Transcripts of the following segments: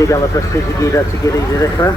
i gael y bysys i gyd at i gilydd i ddechrau.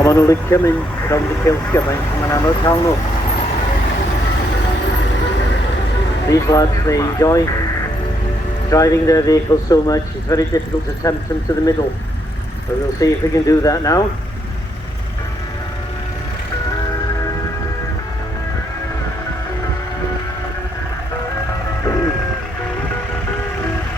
Ond maen nhw'n licio mynd rownd y cylch gymaint, mae'n anodd cael nhw. These lads, they enjoy driving their vehicles so much, it's very difficult to tempt them to the middle. But we'll see if we can do that now.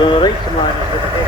They're all right ymlaen os ydych chi.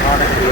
O, na chi.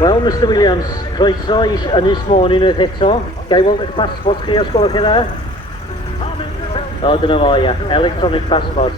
Wel, Mr Williams, croeso i Ynys Môn unwaith eto. Gai weld eich passport chi os gwelwch chi dda? O, dyna fo, ia. Electronic passport.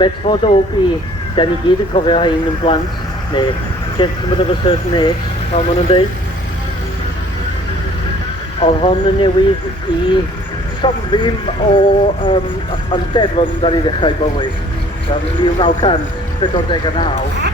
Bedford Obi, da ni gyd yn cofio hein yn blant, neu gentleman of a certain age, fel maen nhw'n dweud. Oedd hon yn newydd i... Somfim o yn Devon da ni ddechrau bywyd. Yn 1949,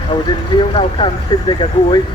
a wedyn 1958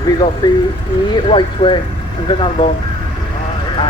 fi ddoth i Whiteway yn Gaernarfon, a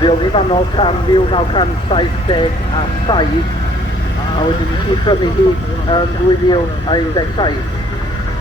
fi oedd i fanno tan 1977, a wedyn i prynu hi yn 2017,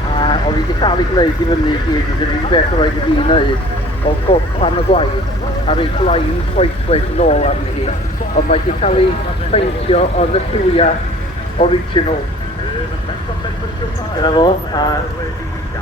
a oedd i wedi cael ei gwneud i fyny i gyd, yn unig beth oedd rhaid i fi wneud, oedd cwrdd plan y gwaith, a rei blaen Whiteway yn ôl arni hi, ond mae wedi cael ei peintio yn y lliwiau original. Dyna fo, a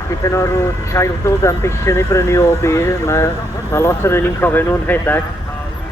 dipyn o'r childhood ambition i brynu Obi, mae lot yn ni'n cofio nhw'n rhedag,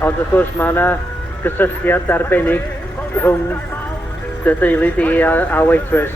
ond wrth gwrs mae yna gysylltiad arbennig rhwng dy deulu di a Waitress.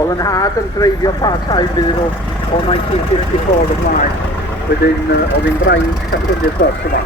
Oedd yn had yn dreifio part-time iddyn nhw o 1954 ymlaen, wedyn oedd hi'n braint cychwynnu'r bus yma.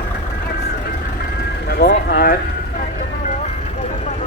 Dyna fo, a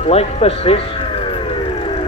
like buses,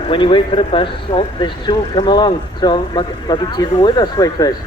when you wait for a bus, oh, there's two come along, so mae gen ti ddwy bus Waitress.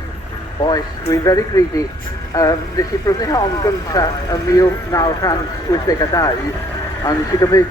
Oes, dwi'n very greedy. Nes i brynu hon gyntaf yn 1982, a nes i gymryd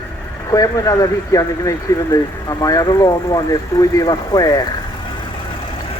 6 mlynedd ar 20 i gwneud ti fyny, a mae ar y lôn wan ers 2006.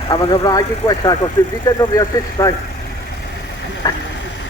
A mae'n Gymraeg i gwella, os dwi'n wedi defnyddio Saesneg.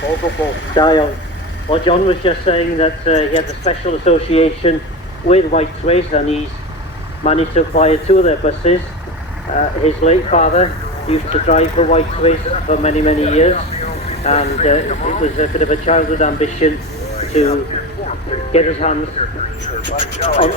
O gwbl. Da iawn. Well, John was just saying that he had a special association with Whiteways and he's managed to acquire 2 of their buses. His late father used to drive for Whiteways for many, many years, and it was a bit of a childhood ambition to get his hands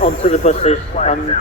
onto the buses and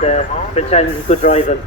pretend he could drive them.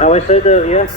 Now, I said earlier,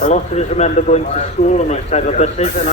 a lot of us remember going to school on these type of buses, and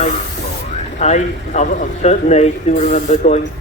I of a certain age, do remember going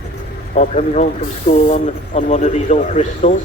or coming home from school on one of these old Bristols.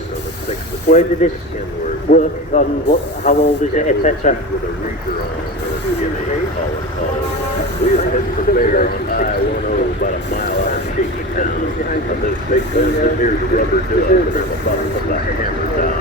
Where did this work, on how old is it, etc.? We had headed to Bear on I-10 about a mile out of Shaky Town, and this big bus appeared to rubber to us, and I'm about to put that hammer down.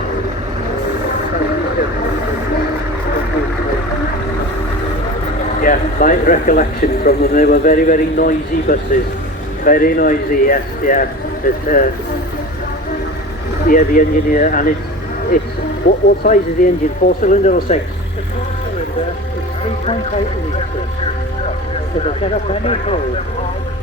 Yeah, my recollection from them, they were very, very noisy buses. Very noisy, yes, yeah. Yeah, the engine here, and it's what size is the engine? 4-cylinder or 6? It's 3.8 litres. So they get up any road,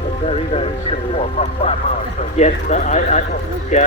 but very, very slow. Yes, I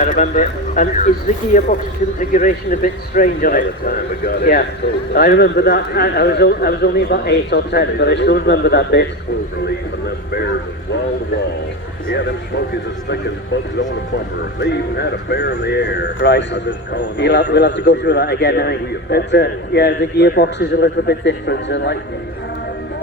remember. And is the gearbox configuration a bit strange on By the it? time we got Yeah, it, I remember that. I was only about 8 or 10, but I still remember that bit. Cruise relief and them bears is wall to wall. Yeah, them smokies as thick as bugs on a plumber. They even had a bear in the air. Right. I've been calling We'll have to go through that again. I think. But, yeah, the gearbox is a little bit different. So like,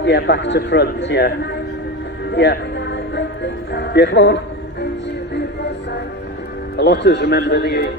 yeah, back to front. Yeah, yeah. Come on. A lot of us remember the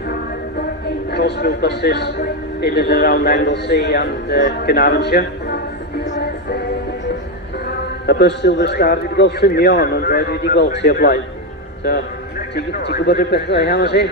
Crossfield buses in and around Anglesey and Carnarvonshire. Y bus Silverstar, dwi wedi gweld lluniau on, ond dwi wedi gweld ti o blaen. So, ti'n gwybod rhywbeth o'i hanes i?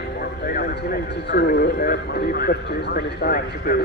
1992, prif purchase then it started to do. We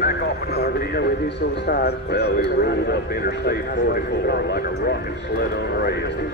newydd i Silverstar. Well, we rolled up Interstate 44 like a rocket sled on rails. We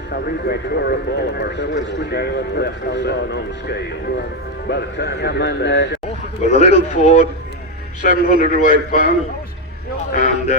tore up all of our swivel sheets, left them sitting on the scale. By the time we hit that with a little Ford 700 weight pound, and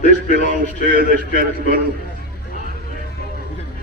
this belongs to this gentleman,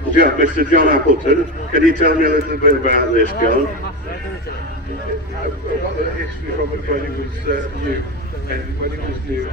Mr. John Appleton. Can you tell me a little bit about this, John? What the history from it when it was new, and when it was new,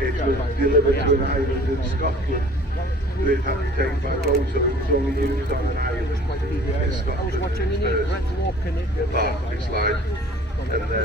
it was delivered to an island in Scotland. It had to take by boat, so it was only used on an island in Scotland. Barclays Line. And then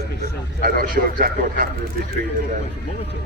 I'm not sure exactly what happened between and then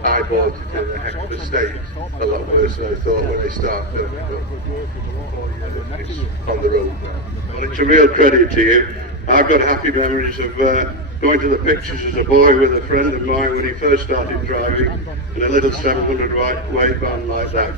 I bought it in a heck of a state, a lot worse than I thought when I started, but it's on the road now. Well, it's a real credit to you. I've got happy memories of going to the pictures as a boy with a friend of mine when he first started driving in a little 700 weight van like that.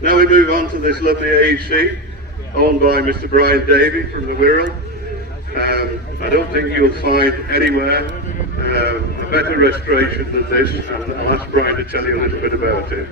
Now we move on to this lovely AEC owned by Mr. Brian Davey from the Wirral. I don't think you'll find anywhere a better restoration than this, and I'll ask Brian to tell you a little bit about it.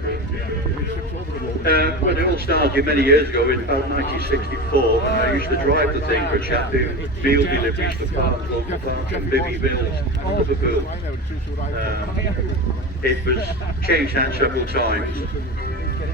Well, it all started many years ago in about 1964, and I used to drive the thing for a chap who meal deliveries to farms, local farms in Bibby Mills, Liverpool. It was changed hands several times,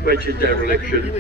went to dereliction,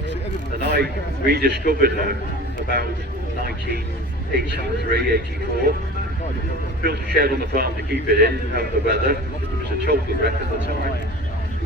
and I rediscovered her about 1983, 84. Built a shed on the farm to keep it in, out of the weather. It was a total wreck at the time.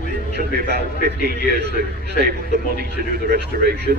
It took me about 15 years to save up the money to do the restoration.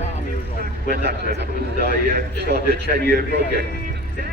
When that happened, I started a 10-year project.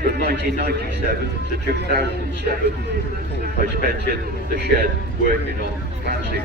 From 1997 to 2007, I spent in the shed working on fancy.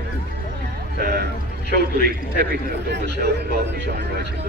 Totally everything I've done myself apart from sign writing.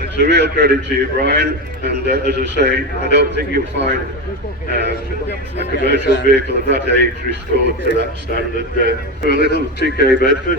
It's a real credit to you, Brian, and as I say, I don't think you'll find a commercial vehicle of that age restored to that standard. For a little TK Bedford,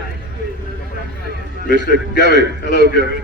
Mr. Gavin. Hello, Gavin.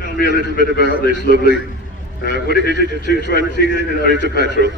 Tell me a little bit about this lovely, is it a 220 or is it a petrol?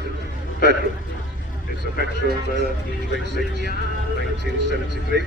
Petrol. It's a petrol V6, 1973.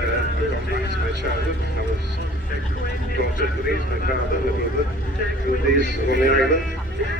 I've gone back to my childhood. I was brought up with these, my father, my brother, with these on the island.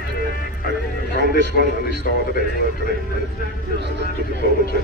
So I found this one and we started a bit of work on it, and looking forward to it.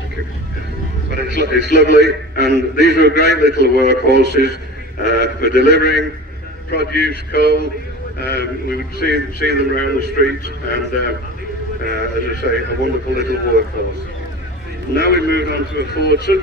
Thank you. But it's lovely, and these are great little workhorses for delivering produce, coal. We would see them around the streets, and as I say, a wonderful little workhorse. Now we move on to a Fordson.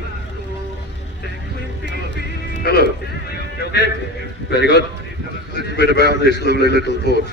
Hello. Okay, very good. A little bit about this lovely little Ford.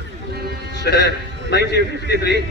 It's 1953,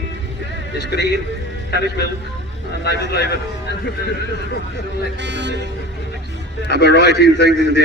it's green, carries milk, and I'm the driver. Am I right in thinking the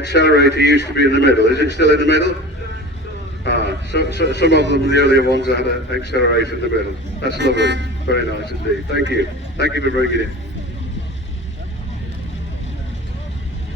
accelerator used to be in the middle? Is it still in the middle? So some of them, the earlier ones, had an accelerator in the middle. That's lovely. Very nice indeed. Thank you. Thank you for bringing it.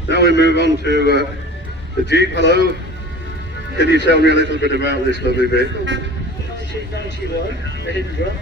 Now we move on to the Jeep. Hello. Can you tell me a little bit about this lovely vehicle? Jeep 91, Edinburgh,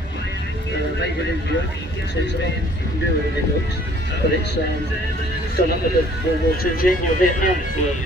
made in India, so it's a lot newer than it looks, but it's done up with a World War II engine, or Vietnam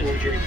War Jeep.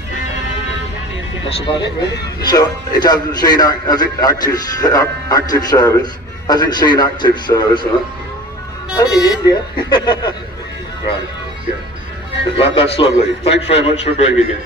That's about it, really. So it hasn't seen active service? Has it seen active service, huh? Only in India. Right, yeah. That's lovely. Thanks very much for bringing it.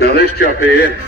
Now this chap here,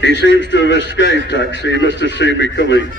he seems to have escaped actually, he must have seen me coming.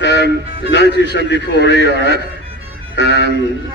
1974 ERF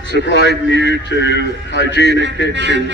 supplied new to hygienic kitchens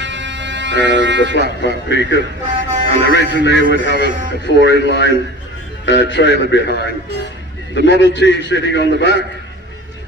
the flat pack peaker, and originally it would have a 4-in-line trailer behind. The Model T sitting on the back,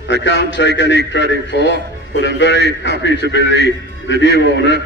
I can't take any credit for, but I'm very happy to be the new owner.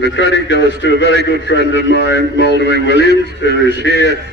The credit goes to a very good friend of mine, Maldwin Williams, who is here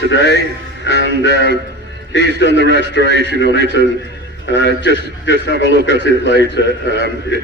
today, and he's done the restoration on it, and just have a look at it later.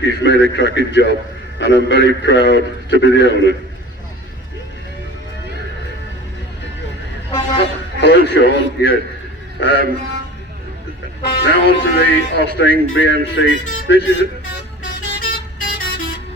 He's made a cracking job, and I'm very proud to be the owner. Hello, Sean. Yes. Now on to the Austin BMC.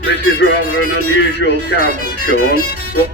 This is rather an unusual cab, Sean.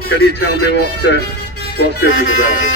Can you tell me what's different about it?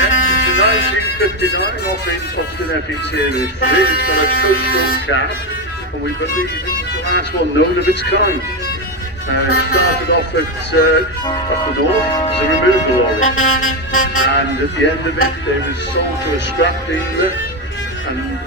Yeah, it's a 1959 Austin FX Series 3. It's got a two-stroke cab, and we believe it's the last one known of its kind. It started off at the north as a removal lorry, and at the end of it, it was sold to a scrap dealer, and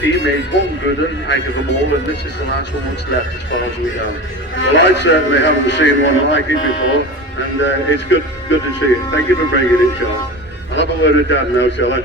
he made one good one out of them all, and this is the last one that's left as far as we know. Well, I certainly haven't seen one like it before, and it's good to see it. Thank you for bringing it, Sean. I'll have a word with Dad now, shall I?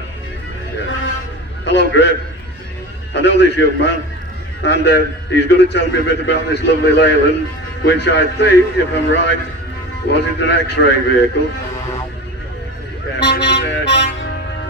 Yeah. Hello, Greg. I know this young man, and he's going to tell me a bit about this lovely Leyland, which I think, if I'm right, was it an X-ray vehicle? Yeah,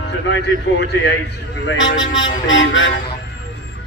it's a 1948 Leyland Beaver,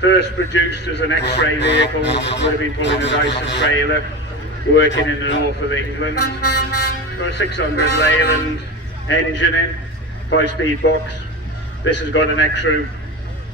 first produced as an X-ray vehicle, would have been pulling a Dyson trailer, working in the north of England. Got a 600 Leyland engine in, 5-speed box. This has got an extra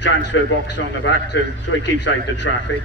transfer box on the back so it keeps out the traffic.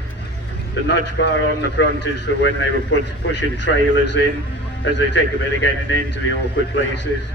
The nudge bar on the front is for when they were pushing trailers in, as they take a bit of getting into the awkward places.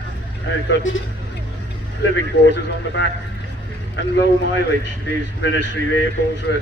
And it's got living quarters on the back and low mileage. These ministry vehicles were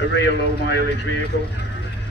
a real low mileage vehicle.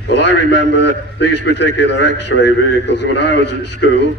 Well, I remember these particular X-ray vehicles when I was at school.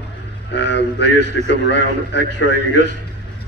They used to come around X-raying us,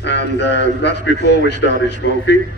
and that's before we started smoking.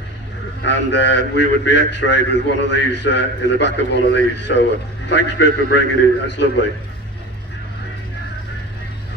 And we would be X-rayed with one of these, in the back of one of these. So thanks, Biff, for bringing it. That's lovely.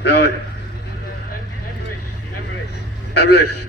Now, Everest,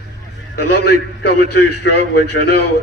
a lovely Comet 2-stroke, which I know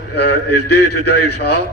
is dear to Dave's heart.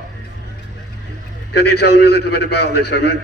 Can you tell me a little bit about this, Emily?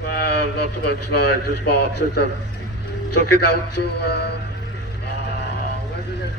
Well, not so much. I just bought it and took it out to where did it?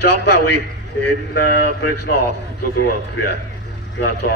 John Bowie in Bridgnorth to do up, yeah. That's all. I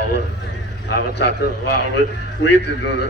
haven't had it. Well, we did on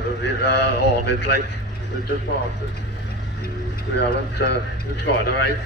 it, like, we just bought it. We haven't, it's going alright.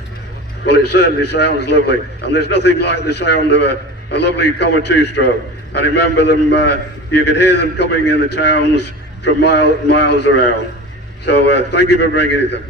Well, it certainly sounds lovely, and there's nothing like the sound of a lovely Comet 2-stroke. I remember them, you could hear them coming in the towns from miles around. So thank you for bringing it in.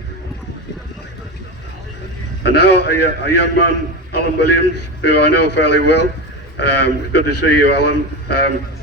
And now a young man, Alan Williams, who I know fairly well. Good to see you, Alan.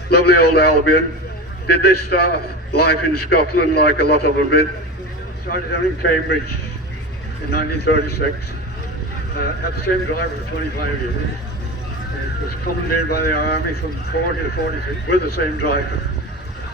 Lovely old Albion. Did this start life in Scotland like a lot of them did? Started down in Cambridge in 1936. Had the same driver for 25 years. It was commandeered by the army from 40 to 46 with the same driver.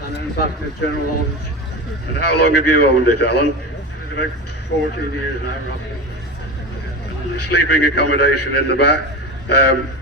And then back in its general haulage. And how long have you owned it, Alan? It's about 14 years now, roughly. Sleeping accommodation in the back.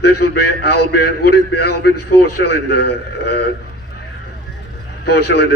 This will be Albion. Would it be Albion's four-cylinder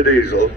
diesel?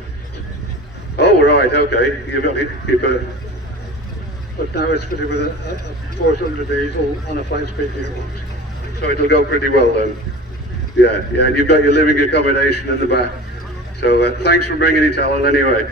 Oh, right, okay. You've got it. But now it's fitted with a 4-cylinder diesel on a 5-speed gearbox. So it'll go pretty well then. Yeah, and you've got your living accommodation in the back. So thanks for bringing it, Alan, anyway.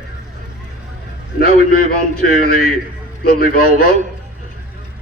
Now we move on to the lovely Volvo.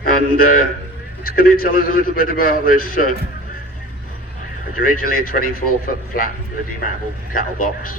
And can you tell us a little bit about this? It's originally a 24-foot flat with a demountable cattle box.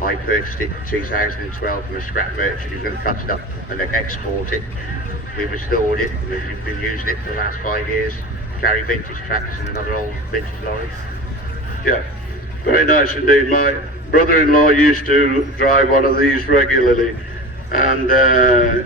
I purchased it in 2012 from a scrap merchant who's going to cut it up and export it. We restored it, and we've been using it for the last 5 years, carry vintage tractors and another old vintage lorries. Yeah, very nice indeed. My brother-in-law used to drive one of these regularly, and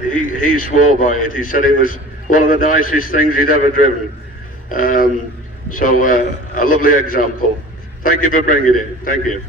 he swore by it. He said it was one of the nicest things he'd ever driven. So a lovely example. Thank you for bringing it. Thank you.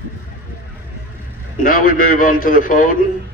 Now we move on to the Foden,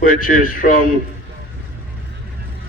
which is from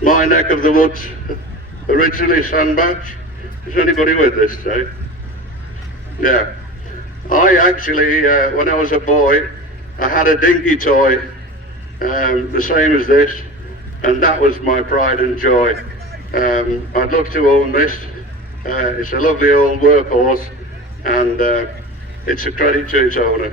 my neck of the woods, originally Sandbach. Is anybody with this today? Yeah. I actually, when I was a boy, I had a dinky toy, the same as this, and that was my pride and joy. I'd love to own this. It's a lovely old workhorse, and it's a credit to its owner.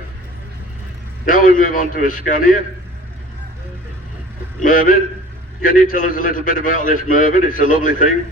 Now we move on to a Scania. Mervyn, can you tell us a little bit about this Mervyn? It's a lovely thing.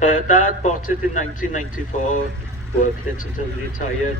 Dad bought it in 1994, worked it until he retired,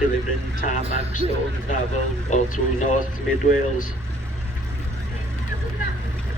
delivering tarmac, stone, gravel, all through North to Mid Wales.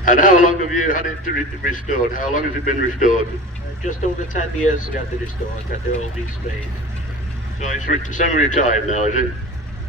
And how long have you had it restored? How long has it been restored? Just over 10 years ago they restored, got it all resprayed. So it's semi-retired now, is it?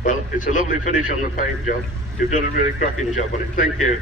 Well, it's a lovely finish on the paint job. You've done a really cracking job on it. Thank you.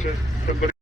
So, somebody...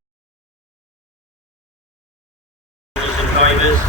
And drivers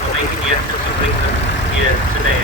for making the effort to bring them here today.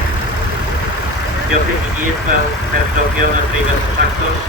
Diolch i gyd fel cefnogion a brifo tractors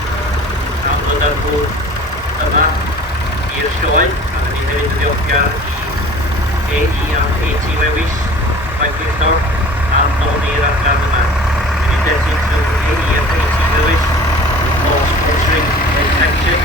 am ddod â nhw yma i'r sioe, a rydyn ni hefyd yn ddiolchgar i AE am AT Lewis, Ffrancfurter, am nodi'r adran yma. Rydyn ni'n dedyn to AE am AT Lewis for sponsoring this section,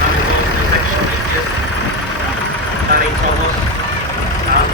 and of course the section teachers, Barry Thomas and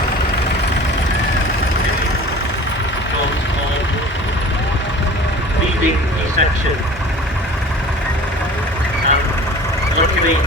John on leading the section. And luckily,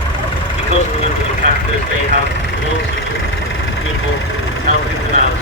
because we're under the tractors, they have loads of people helping them out.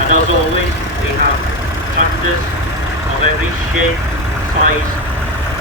And as always, we have tractors of every shape, size,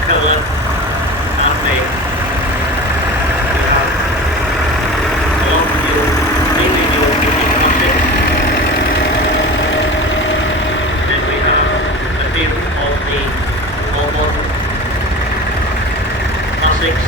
colour and make. We have a lot of new, mainly new classics. Then we have a few of the more modern classics.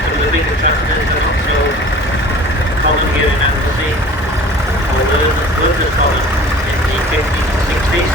Some of the bigger tractors are not so common here in Anglesey, or weren't as common in the 50s and 60s.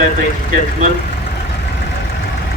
Ladies and gentlemen,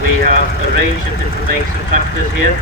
we have a range of different makes of tractors here,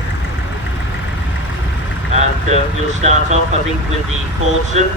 and we'll start off I think with the Fordson.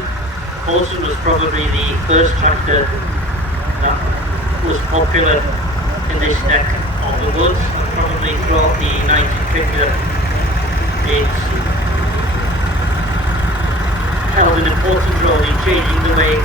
Fordson was probably the first tractor that was popular in this neck of the woods, probably throughout the 1950s. It's held an important role in changing the way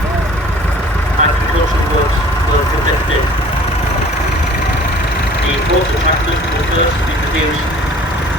agricultural works were conducted. The Fordson tractors were first introduced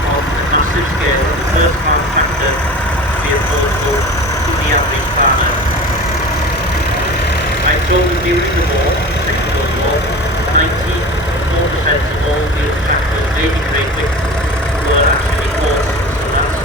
on a massive scale, the first farm tractor to be affordable to the average farmer. I told them during the war, the Second World War, 94% of all wheel tractors made in Great Britain were actually Fordsons, so that's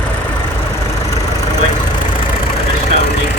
quite an astounding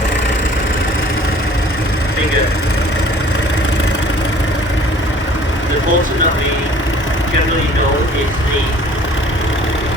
figure. The Fordson that we generally know is the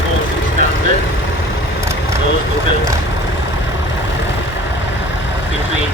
Fordson Standard. Those were built between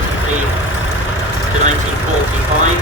firstly to 1945,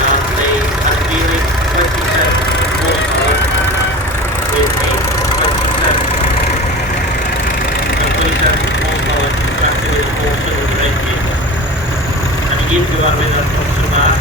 and they had a Wheeling 27 horsepower with a 27 horsepower tractor with a 4-cylinder engine. And he did go out with that from the back,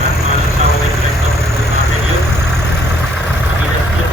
and that's how I went up to the back video. And he left the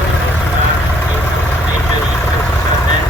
back in Major E27 then,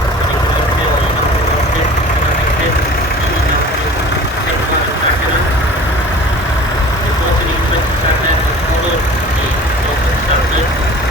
and he got a hill on the rocket, and I think shooting out the 10 corner tractor. The 14 E27 then was followed the rocket standard,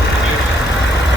produced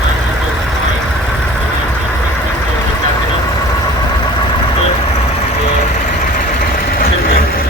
1945 to 1950 corner tractor. But similar to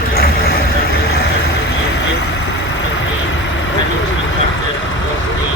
the engine, but the Pendleton tractor was the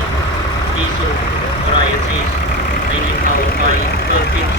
diesel varieties, mainly powered by Perkins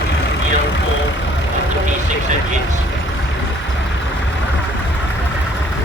EL4 of the P6 engines.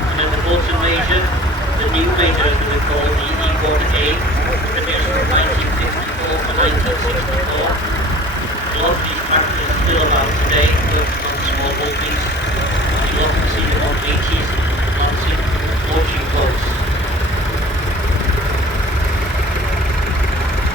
And then the Bolton Major, the new Major as we call the E1A, produced from 1954 to 1964. A lot of these tractors are still about today, working on small bulbies. You often see them on beaches, on launching boats.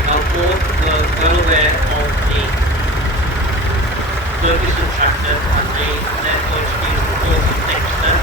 Now Ford were well aware of the Ferguson tractor, and they therefore introduced Dorothy Dexter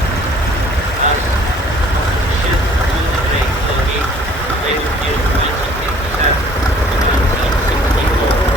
as competition to the Drake Derby. They were produced from 1957 to 1964.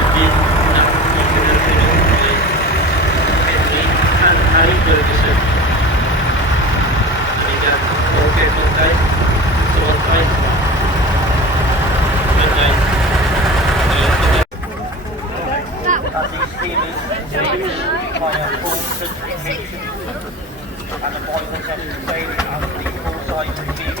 And the boiler test failing out the full size reviews.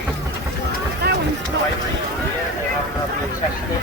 So every year they have been tested,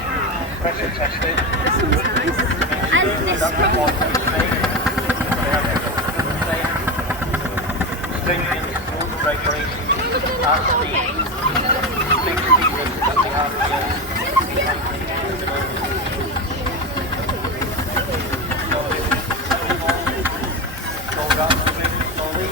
pressure tested. And this stringent rules regulations as the big steamers that we have here at the moment. So go around the rim slowly,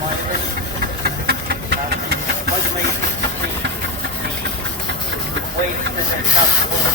quietly, and quite amazing to see the weight that they have to hold.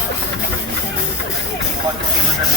Quite a few of them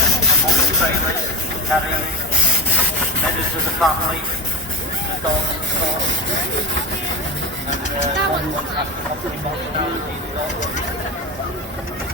on trailers carrying members of the family, the dogs and so on. And one has to come to the bottom now and see the dog.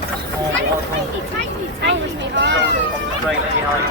A small bottle on the trailer behind.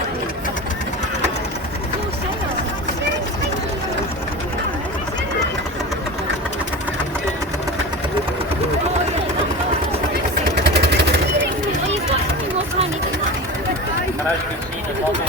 And as you can see, the model